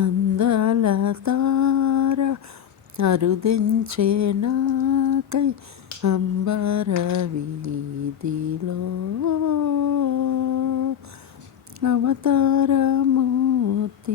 అందాల తార అరుదించే నాకై అంబర వీధిలో అవతారమూర్తి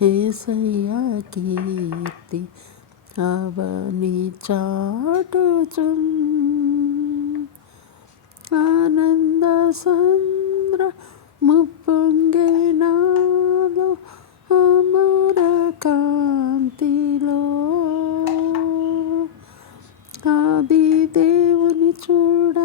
యేసయ్య కీర్తి అవని చాటుచున్ ఆనంద సంద్ర ముప్పొంగే నాలో అమర కాంతిలో ఆది దేవుని చూడ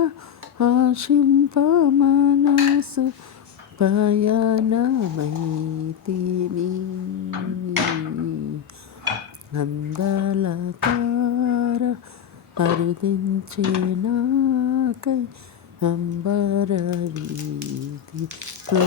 ఆశింప మనసు పయనమైతిని అందాల తార అరుదించే నాకై అంబర వీధిలో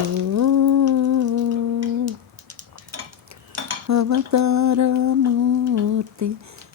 అవతారమూర్తి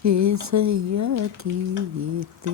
యేసయ్య కీర్తి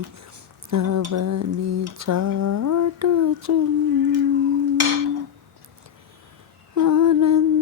అవని చాటుచున్ ఆనంద